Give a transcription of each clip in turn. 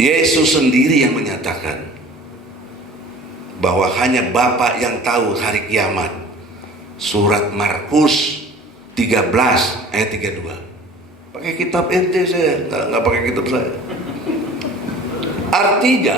Yesus sendiri yang menyatakan bahwa hanya Bapa yang tahu hari kiamat. Surat Markus 13 ayat 32. Pakai kitab ente saya, nggak pakai kitab saya. Artinya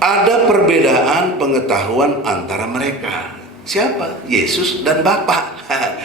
ada perbedaan pengetahuan antara mereka. Siapa? Yesus dan Bapa.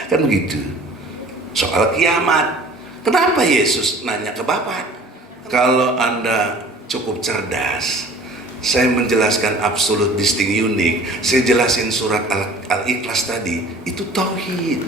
Kan begitu. Soal kiamat. Kenapa Yesus nanya ke Bapa? Kalau Anda cukup cerdas, saya menjelaskan absolute distinct unique. Saya jelasin surat Al-Ikhlas tadi, itu tauhid.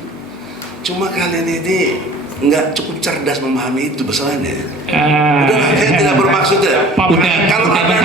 Cuma kalian ini nggak cukup cerdas memahami itu masalahnya. Udah, saya tidak bermaksud ya. Kalau Anda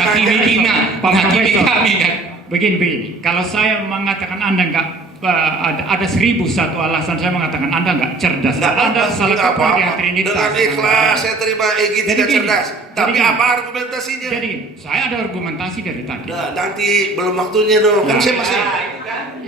menghakimi kami kan. Begini. Kalau saya mengatakan Anda nggak ada 1001 alasan saya mengatakan Anda nggak cerdas. Anda salah kaprah yang Trinitas. Dengan ikhlas saya terima Egy tidak cerdas. Tapi apa argumentasinya? Jadi saya ada argumentasi dari tadi. Nah, nanti belum waktunya dong. Kan saya masih.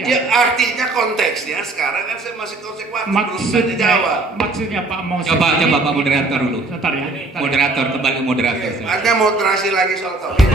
Ya. Artinya konteksnya sekarang kan saya masih konsekuen. Maksudnya Pak mau. Coba Pak moderator dulu. Sebentar ya. Moderator kembali ke moderator. Anda mau terasi lagi soal tauhid.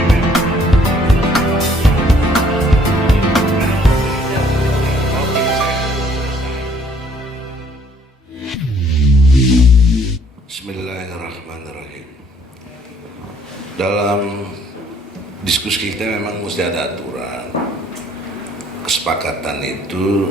Bismillahirrahmanirrahim. Dalam diskusi kita memang mesti ada aturan. Kesepakatan itu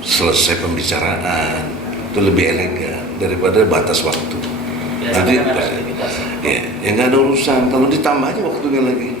selesai pembicaraan itu lebih elegan daripada batas waktu. Nanti ya nggak ada urusan. Kalau ditambah aja waktunya lagi.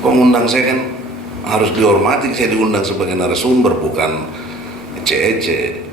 Pengundang saya kan harus dihormati. Saya diundang sebagai narasumber, bukan ece-ece.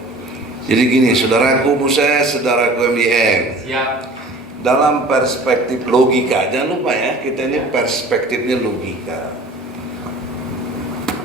Jadi gini, saudaraku Musa, saudaraku MIM. Siap. Dalam perspektif logika, jangan lupa ya, kita ini perspektifnya logika.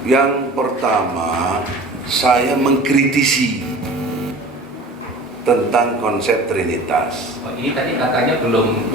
Yang pertama, saya mengkritisi tentang konsep Trinitas. Ini tadi katanya belum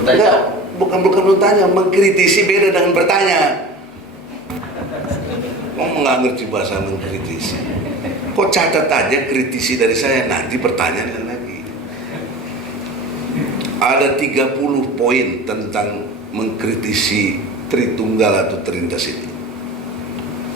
tanya. Enggak, bukan tanya, mengkritisi beda dengan bertanya. Nggak ngerti bahasa mengkritisi. Kok catat aja kritisi dari saya, nanti pertanyaan lagi. Ada 30 poin tentang mengkritisi Tritunggal atau Trinitas ini.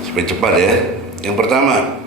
Supaya cepat ya. Yang pertama,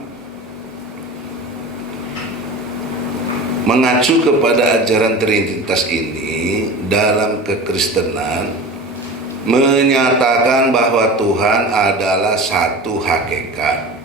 mengacu kepada ajaran Trinitas ini dalam kekristenan menyatakan bahwa Tuhan adalah satu hakikat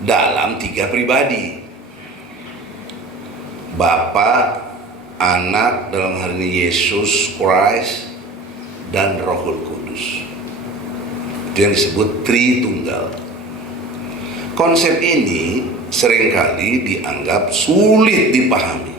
dalam 3 pribadi. Bapa, Anak dalam hal ini Yesus Christ, dan Rohul Kudus. Itu yang disebut Tritunggal. Konsep ini seringkali dianggap sulit dipahami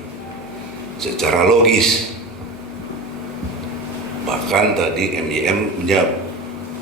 secara logis. Bahkan tadi MIM menjawab,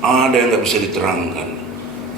ada yang nggak bisa diterangkan.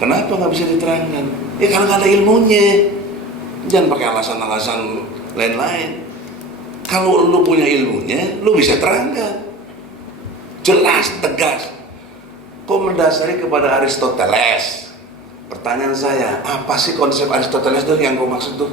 Kenapa nggak bisa diterangkan? Ya karena nggak ada ilmunya. Jangan pakai alasan-alasan lain-lain. Kalau lu punya ilmunya, lu bisa terangkan. Jelas, tegas. Kok mendasari kepada Aristoteles? Pertanyaan saya, apa sih konsep Aristoteles itu yang kau maksud tuh?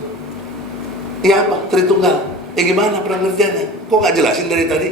Ya apa? Tritunggal. Ya gimana pengertiannya? Kok nggak jelasin dari tadi?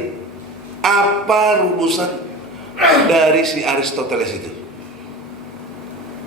Apa rumusan dari si Aristoteles itu?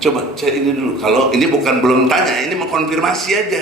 Coba saya ini dulu. Kalau ini bukan belum tanya, ini mau konfirmasi aja.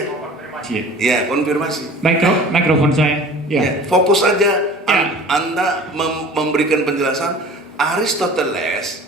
Ya, konfirmasi. Mikrofon saya. Ya, fokus aja. Anda memberikan penjelasan. Aristoteles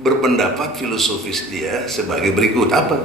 berpendapat filosofis dia sebagai berikut. Apa?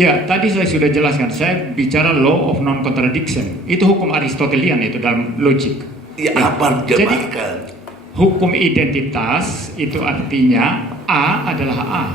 Ya, tadi saya sudah jelaskan. Saya bicara law of non-contradiction. Itu hukum Aristotelian itu dalam logik. Ya, apa jabarkan? Hukum identitas itu artinya A adalah A.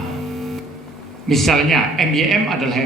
Misalnya MYM adalah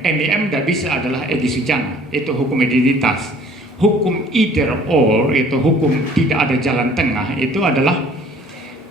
MYM tidak bisa adalah Edi Sucana. Itu hukum identitas. Hukum either or, itu hukum tidak ada jalan tengah, itu adalah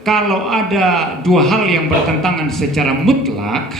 kalau ada dua hal yang bertentangan secara mutlak,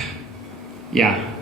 ya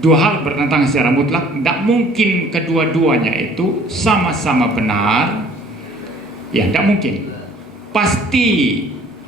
dua hal bertentangan secara mutlak, tidak mungkin kedua-duanya itu sama-sama benar. Ya, tidak mungkin. Pasti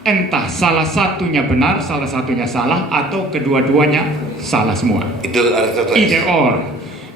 entah salah satunya benar, salah satunya salah, atau kedua-duanya salah semua. Itu Aristoteles. Either or.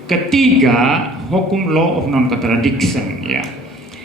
Ketiga, hukum law of non-contradiction. Ya,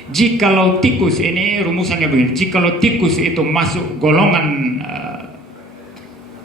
Jikalau tikus, ini rumusannya begini, jikalau tikus itu masuk golongan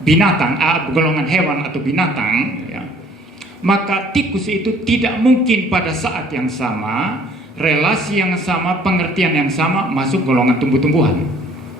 binatang, golongan hewan atau binatang, ya, maka tikus itu tidak mungkin pada saat yang sama, relasi yang sama, pengertian yang sama masuk golongan tumbuh-tumbuhan.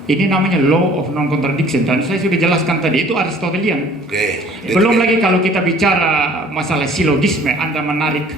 Ini namanya law of non-contradiction, dan saya sudah jelaskan tadi, itu Aristotelian. Belum lagi kalau kita bicara masalah silogisme, Anda menarik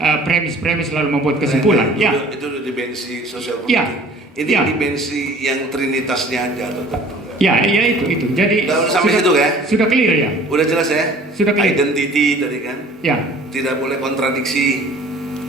premis-premis lalu membuat kesimpulan. Itu dimensi sosial politik. Ya. Ini dimensi yang trinitasnya aja atau enggak? Ya, itu. Jadi sampai situ ya? Sudah clear ya? Udah jelas ya? Sudah clear. Identity tadi kan? Ya. Tidak boleh kontradiksi.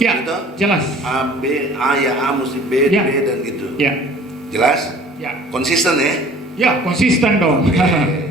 Ya, gitu? jelas. A ya A mesti B, Ya. B dan gitu. Ya. Jelas? Ya. Konsisten ya? Ya, konsisten dong. Oke.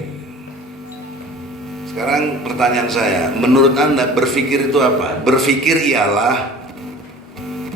Sekarang pertanyaan saya, menurut Anda berpikir itu apa? Berpikir ialah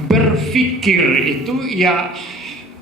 Berpikir itu ya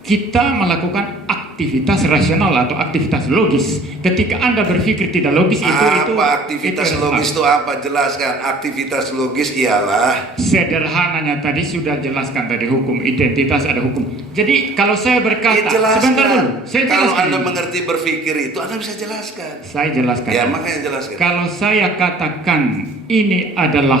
kita melakukan aktivitas rasional atau aktivitas logis. Ketika Anda berpikir tidak logis itu aktivitas logis itu apa? Jelaskan. Aktivitas logis ialah sederhananya tadi sudah jelaskan tadi, hukum identitas, ada hukum. Jadi kalau saya berkata, sebentar dulu, saya kalau jelaskan. Anda mengerti berpikir itu, Anda bisa jelaskan. Saya jelaskan. Ya, makanya jelaskan. Kalau saya katakan ini adalah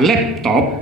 laptop,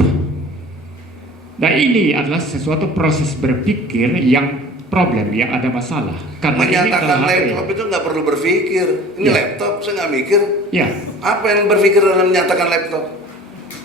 dan ini adalah sesuatu proses berpikir yang problem, yang ada masalah. Karena menyatakan ini laptop itu nggak perlu berpikir. Ini laptop, saya nggak mikir. Ya. Apa yang berpikir dalam menyatakan laptop?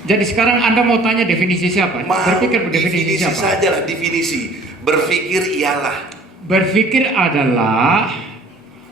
Jadi sekarang Anda mau tanya definisi siapa? Berpikir definisi siapa? Saja lah definisi. Berpikir ialah. Berpikir adalah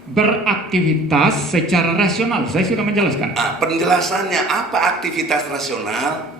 beraktivitas secara rasional. Saya sudah menjelaskan. Penjelasannya apa aktivitas rasional?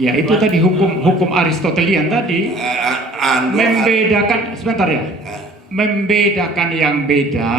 Ya itu tadi hukum Aristotelian tadi. Membedakan, sebentar ya. Membedakan yang beda.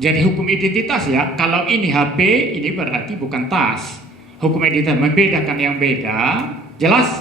Jadi hukum identitas ya. Kalau ini HP, ini berarti bukan tas. Hukum identitas membedakan yang beda. Jelas?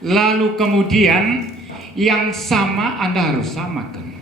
Lalu kemudian yang sama Anda harus samakan.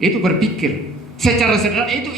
Itu berpikir. Secara sederhana itu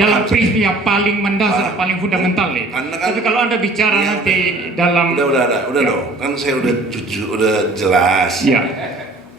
dalam prinsip yang paling mendasar, paling fundamental ya. Tapi kalau Anda bicara nanti dalam udah dong. Kan saya udah jujur, udah jelas. Ya.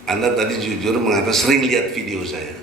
Anda tadi jujur mengatakan sering lihat video saya.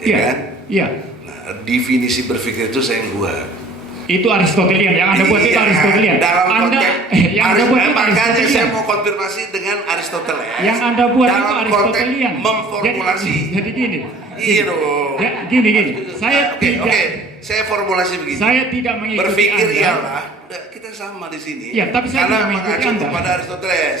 Iya kan? Iya. Nah, definisi berpikir itu saya yang buat. Itu Aristotelian, yang Anda buat itu Aristotelian. Dalam konteks yang Anda buat itu makanya Aristotelian. saya mau konfirmasi dengan Aristoteles. Yang Anda buat dalam itu Aristotelian. Memformulasi. Jadi gini. Iya dong. Gini. Saya Oke. Saya formulasi begini. Saya tidak mengikuti berpikir Anda. ialah, kita sama di sini. Ya, tapi saya karena tidak mengikuti mengacu Anda. kepada Aristoteles.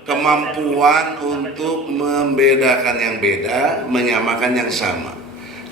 Kemampuan untuk membedakan yang beda, menyamakan yang sama.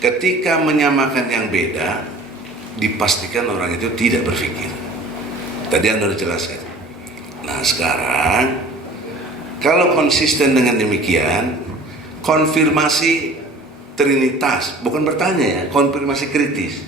Ketika menyamakan yang beda, dipastikan orang itu tidak berpikir. Tadi Anda sudah jelaskan. Nah sekarang, kalau konsisten dengan demikian, konfirmasi trinitas, bukan bertanya ya, konfirmasi kritis.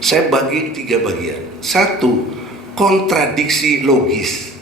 Saya bagi 3 bagian. 1, kontradiksi logis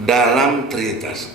dalam trinitas.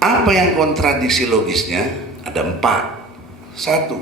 Apa yang kontradiksi logisnya? Ada 4. 1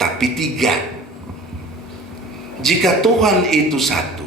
tapi 3. Jika Tuhan itu 1,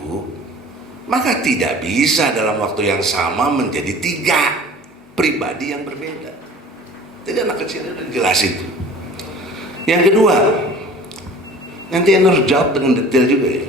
maka tidak bisa dalam waktu yang sama menjadi 3 pribadi yang berbeda. Jadi anak kecil udah jelas itu. Yang kedua, nanti Anda harus jawab dengan detail juga ya.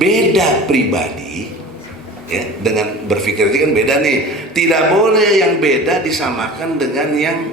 Beda pribadi ya, dengan berpikir itu kan beda nih. Tidak boleh yang beda disamakan dengan yang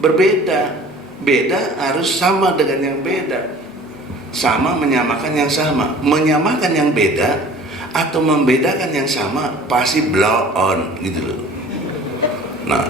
berbeda. Beda harus sama dengan yang beda. Sama menyamakan yang sama. Menyamakan yang beda atau membedakan yang sama pasti blow on gitu loh. Nah,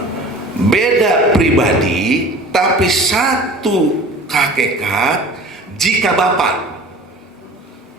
beda pribadi tapi satu hakikat jika Bapa,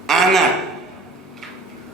Anak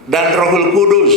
dan Rohul Kudus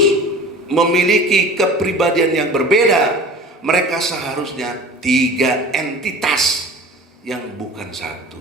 memiliki kepribadian yang berbeda, mereka seharusnya 3 entitas yang bukan satu.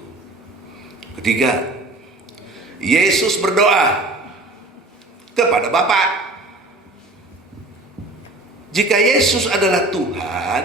Ketiga, Yesus berdoa kepada Bapa. Jika Yesus adalah Tuhan,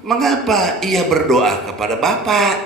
mengapa ia berdoa kepada Bapa?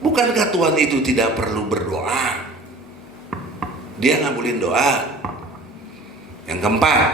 Bukankah Tuhan itu tidak perlu berdoa? Dia ngabulin doa. Yang keempat,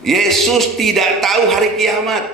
Yesus tidak tahu hari kiamat.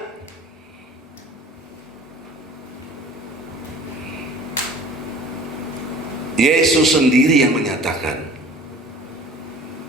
Yesus sendiri yang menyatakan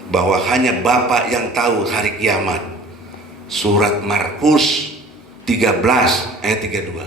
bahwa hanya Bapa yang tahu hari kiamat. Surat Markus 13 ayat 32.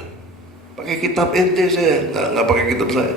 Pakai kitab ente saya, nggak pakai kitab saya.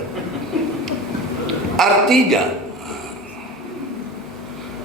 Artinya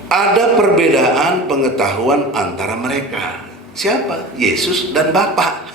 ada perbedaan pengetahuan antara mereka. Siapa? Yesus dan Bapa.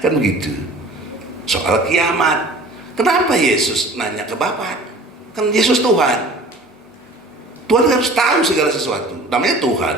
Kan begitu. Soal kiamat. Kenapa Yesus nanya ke Bapa? Kan Yesus Tuhan. Tuhan harus tahu segala sesuatu. Namanya Tuhan.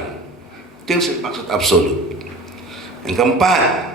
Itu yang maksud absolut. Yang keempat,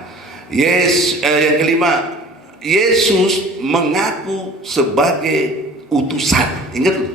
yang kelima, Yesus mengaku sebagai utusan. Ingat loh.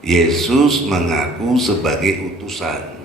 Yesus mengaku sebagai utusan.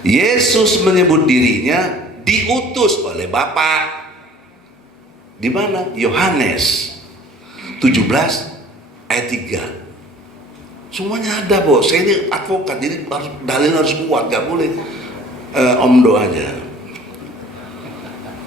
Yesus menyebut dirinya diutus oleh Bapa. Di mana? Yohanes 17 ayat 3. Semuanya ada, bos. Saya ini advokat, jadi dalil harus kuat, gak boleh omdo aja.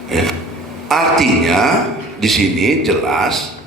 Ya. Artinya di sini jelas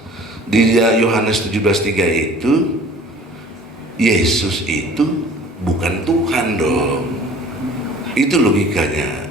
di Yohanes 17:3 itu Yesus itu bukan Tuhan dong. Itu logikanya.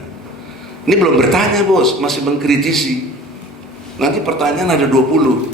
Ini belum bertanya, bos, masih mengkritisi. Nanti pertanyaan ada 20.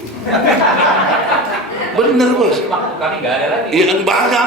Bener, bos. Kami nggak ada lagi. Iya, banyak,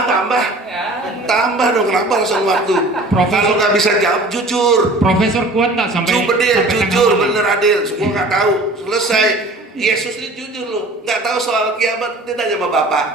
tambah dong. Kenapa alasan waktu? Kalau nggak bisa jawab, jujur. Profesor kuat nggak sampai Jujur, sampai jujur, tengah malam? bener Adil. Semua nggak tahu. Selesai. Yesus ini jujur loh, nggak tahu soal kiamat. Dia tanya sama Bapak.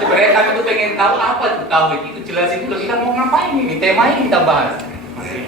Sebenarnya kami tuh pengen tahu apa tuh tauhid itu, jelasin dulu kita mau ngapain ini, temanya kita bahas.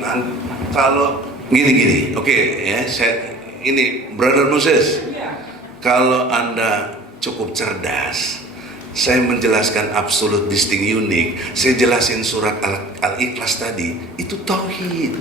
Nah, kalau gini, oke, ya, ini Brother Moses. Kalau Anda cukup cerdas, saya menjelaskan absolut, distinct, unik. Saya jelasin surat Al-Ikhlas tadi, itu tauhid.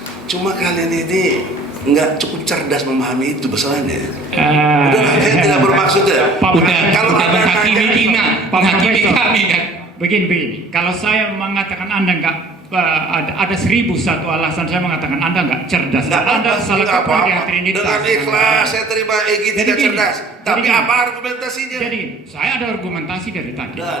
Cuma kalian ini nggak cukup cerdas memahami itu masalahnya. Udah, saya tidak bermaksud ya. Kalau Udah menghakimi kita, menghakimi kami kan. Begini, kalau saya mengatakan Anda nggak ada 1001 alasan saya mengatakan Anda nggak cerdas. Anda salah kaprah di Trinitas. Dengan ikhlas saya terima Egy tidak cerdas. Tapi apa argumentasinya? Jadi saya ada argumentasi dari tadi. Nah,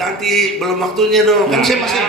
nanti belum waktunya dong. Kan saya masih.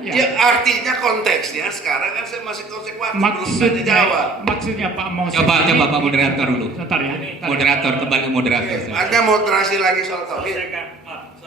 Ya. Ya artinya konteksnya sekarang kan saya masih konteks waktu belum dijawab. Maksudnya Pak Moses. Coba Pak moderator dulu. Sebentar ya. Moderator, kembali ke moderator. Anda mau terasi lagi soal tauhid?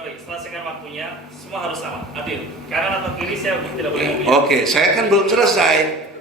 Selesaikan waktunya, semua harus sama, adil. Kanan atau kiri saya tidak boleh memilih. Oke, saya kan belum selesai.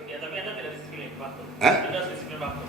Ya, tapi Anda tidak disiplin waktu. Hah? Anda harus disiplin waktu.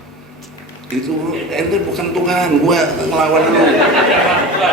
Itu ente bukan Tuhan, gua ngelawan lu.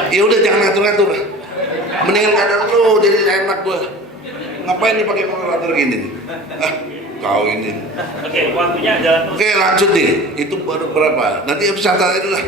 Ya udah jangan ngatur-ngatur. Mendingan kadang lu jadi enak gua. Ngapain nih pakai moderator gini? Kau ini. Oke, waktunya jalan terus. Oke, lanjut deh. Itu baru berapa? Nanti catat itu lah.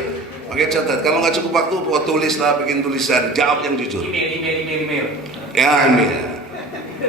Pakai catat. Kalau nggak cukup waktu, buat tulis lah, bikin tulisan. Jawab yang jujur. Email. Ya, email.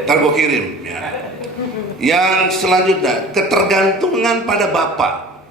Ntar gua kirim. Ya. Yang selanjutnya, ketergantungan pada Bapa.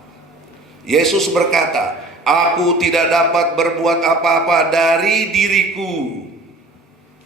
Yesus berkata, aku tidak dapat berbuat apa-apa dari diriku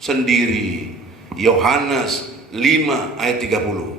sendiri. Yohanes 5 ayat 30.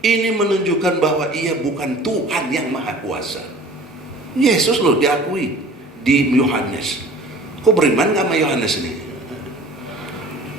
Ini menunjukkan bahwa ia bukan Tuhan yang maha kuasa. Yesus loh diakui di Yohanes. Kok beriman gak sama Yohanes ini?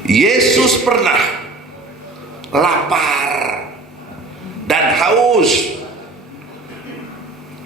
Yesus pernah lapar dan haus.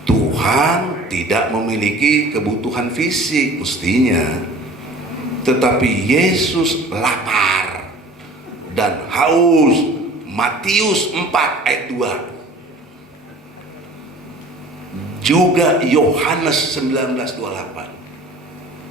Tuhan tidak memiliki kebutuhan fisik mestinya, tetapi Yesus lapar dan haus. Matius 4 ayat 2. Juga Yohanes 19:28.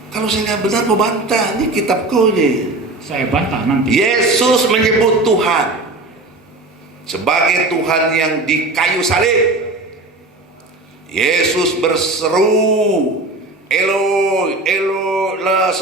Kalau saya nggak benar mau bantah, ini kitabku nih. Saya bantah nanti. Yesus menyebut Tuhan sebagai Tuhan yang di kayu salib. Yesus berseru, Eloi, Eloi, lama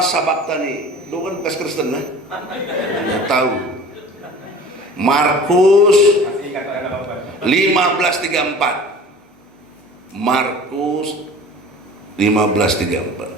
sabaktani. Lu kan bekas Kristen kan? Nggak tahu. Markus 15:34. Markus 15:34.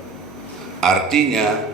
Artinya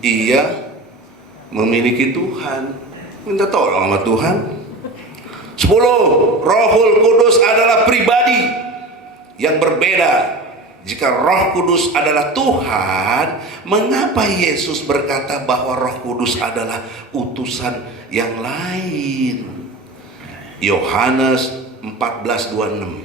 ia memiliki Tuhan, minta tolong sama Tuhan. 10. Rohul Kudus adalah pribadi yang berbeda. Jika Roh Kudus adalah Tuhan, mengapa Yesus berkata bahwa Roh Kudus adalah utusan yang lain? Yohanes 14:26.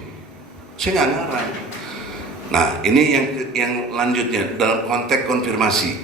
Saya nggak ngarang. Nah, ini yang lanjutnya dalam konteks konfirmasi.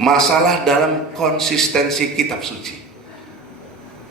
Masalah dalam konsistensi kitab suci.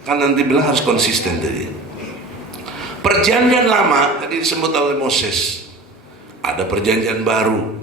Kan nanti bilang harus konsisten tadi. Perjanjian lama tadi disebut oleh Moses. Ada perjanjian baru.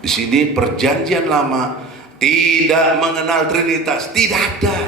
Di sini perjanjian lama tidak mengenal Trinitas, tidak ada.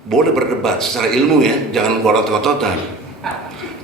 Boleh berdebat secara ilmu ya, jangan kotot-kototan.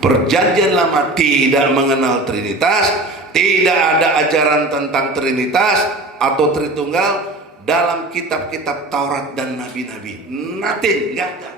Perjanjian lama tidak mengenal Trinitas, tidak ada ajaran tentang Trinitas atau Tritunggal dalam kitab-kitab Taurat dan Nabi-Nabi. Nothing, nggak ada.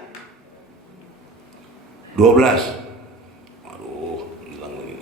12. Aduh, hilang lagi.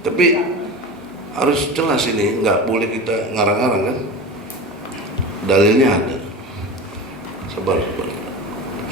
Tapi harus jelas ini, nggak boleh kita ngarang-ngarang kan. Dalilnya ada. Sabar.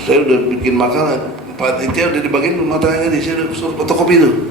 Saya udah bikin makalah, panitia udah dibagiin materinya di sini, suruh fotokopi itu.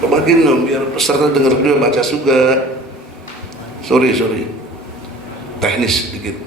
Bagiin dong, biar peserta dengar juga, baca juga. Sorry. Teknis sedikit.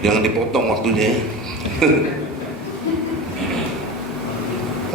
Jangan dipotong waktunya.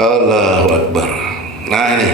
Allahu Akbar. Nah ini.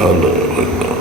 Allahu Akbar.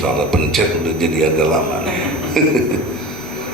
Salah pencet udah jadi agak lama nih.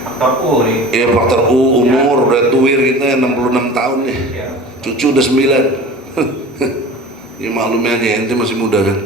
Faktor U nih. Iya, faktor U, umur udah tuwir kita 66 tahun nih. Ya. Cucu udah 9. Ya maklumnya aja, ente masih muda kan.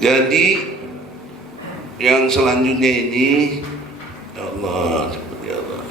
Jadi yang selanjutnya ini, ya Allah, seperti Allah.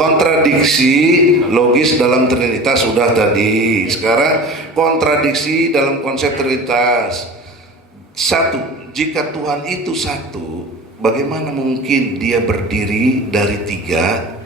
Kontradiksi logis dalam Trinitas sudah tadi. Sekarang kontradiksi dalam konsep Trinitas. Satu, jika Tuhan itu satu, bagaimana mungkin dia terdiri dari tiga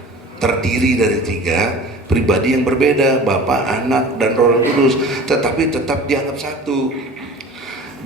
pribadi yang berbeda, Bapa, Anak, dan Roh Kudus, tetapi tetap dianggap satu.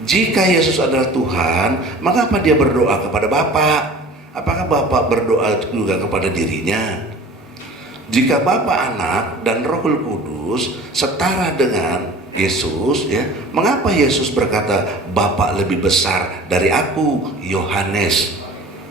Jika Yesus adalah Tuhan, mengapa dia berdoa kepada Bapa? Apakah Bapa berdoa juga kepada dirinya? Jika Bapa, Anak, dan Roh Kudus setara dengan Yesus, ya, mengapa Yesus berkata Bapa lebih besar dari aku? Yohanes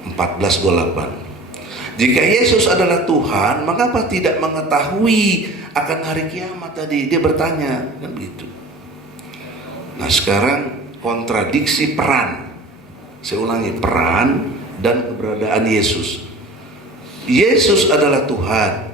14:28. Jika Yesus adalah Tuhan, mengapa tidak mengetahui akan hari kiamat tadi? Dia bertanya, kan begitu. Nah, sekarang kontradiksi peran. Saya ulangi, peran dan keberadaan Yesus. Yesus adalah Tuhan.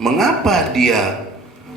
Mengapa dia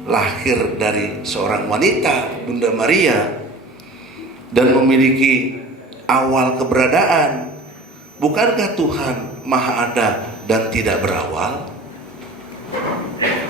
lahir dari seorang wanita, Bunda Maria, dan memiliki awal keberadaan? Bukankah Tuhan Maha Ada dan tidak berawal?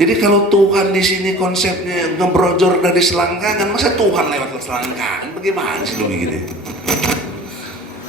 Jadi kalau Tuhan di sini konsepnya ngebrojor dari selangkangan, masa Tuhan lewat selangkangan? Bagaimana sih begini?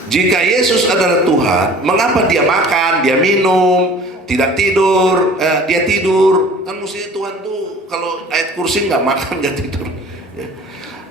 Jika Yesus adalah Tuhan, mengapa dia makan, dia minum, tidak tidur, dia tidur? Kan mesti Tuhan tuh kalau ayat kursi nggak makan, nggak tidur, ya.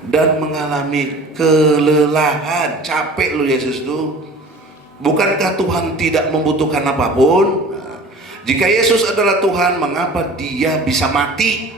Dan mengalami kelelahan, capek lo Yesus tuh. Bukankah Tuhan tidak membutuhkan apapun? Jika Yesus adalah Tuhan, mengapa dia bisa mati?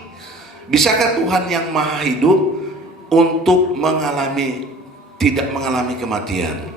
Bisakah Tuhan yang maha hidup untuk tidak mengalami kematian?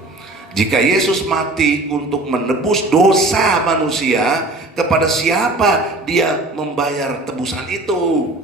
Jika Yesus mati untuk menebus dosa manusia, kepada siapa dia membayar tebusan itu?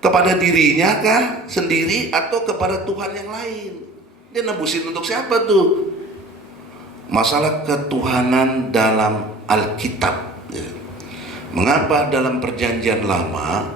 Kepada dirinya kah sendiri atau kepada Tuhan yang lain? Dia nebusin untuk siapa tuh? Masalah ketuhanan dalam Alkitab. Mengapa dalam perjanjian lama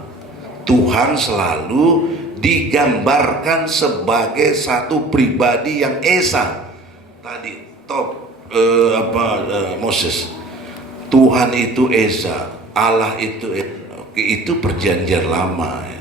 Tuhan selalu digambarkan sebagai satu pribadi yang esa? Tadi Moses, Tuhan itu esa, Allah itu esa. itu perjanjian lama ya.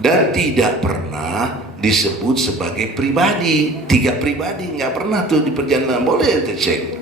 Dan tidak pernah disebut sebagai pribadi, 3 pribadi, nggak pernah tuh di perjanjian lama. Boleh cek.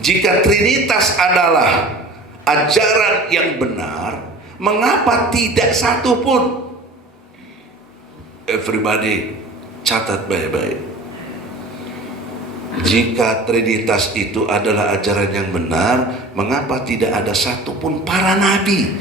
Jika Trinitas adalah ajaran yang benar, mengapa tidak satu pun? Everybody catat baik-baik. Jika Trinitas itu adalah ajaran yang benar, mengapa tidak ada satupun para nabi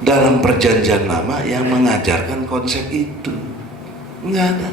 dalam perjanjian lama yang mengajarkan konsep itu? Enggak ada.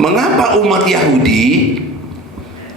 Mengapa umat Yahudi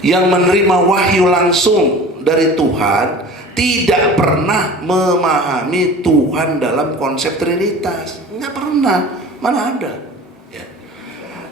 yang menerima wahyu langsung dari Tuhan tidak pernah memahami Tuhan dalam konsep Trinitas? Enggak pernah, mana ada.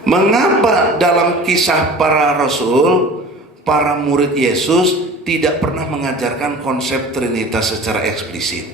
Mengapa dalam kisah para rasul, para murid Yesus tidak pernah mengajarkan konsep Trinitas secara eksplisit?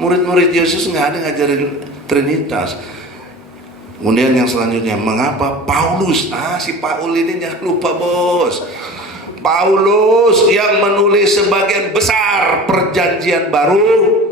Murid-murid Yesus nggak ada ngajarin Trinitas. Kemudian yang selanjutnya, mengapa Paulus, si Paul ini jangan lupa bos, Paulus yang menulis sebagian besar perjanjian baru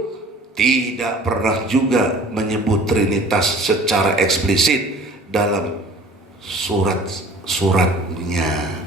tidak pernah juga menyebut Trinitas secara eksplisit dalam surat-suratnya.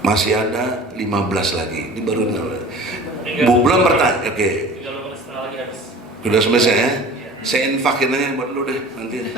Masih ada 15 lagi. Ini baru belum bertanya. Oke. 30 menit lagi habis. Sudah selesai ya? Saya infakin aja buat lu deh nanti.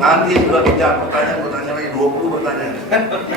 Nanti udah bicara pertanyaan, gue tanya lagi 20 pertanyaan.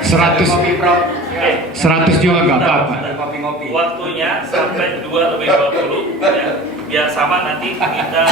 100 juga nggak apa-apa. Waktunya sampai 2:20 ya. Biar sama nanti kita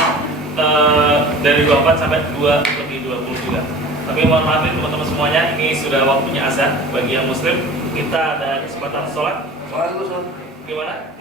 dari 24 sampai 2:20 juga. Tapi mohon maaf teman-teman semuanya, ini sudah waktunya azan bagi yang muslim. Kita ada kesempatan sholat. Soal dulu, Gimana?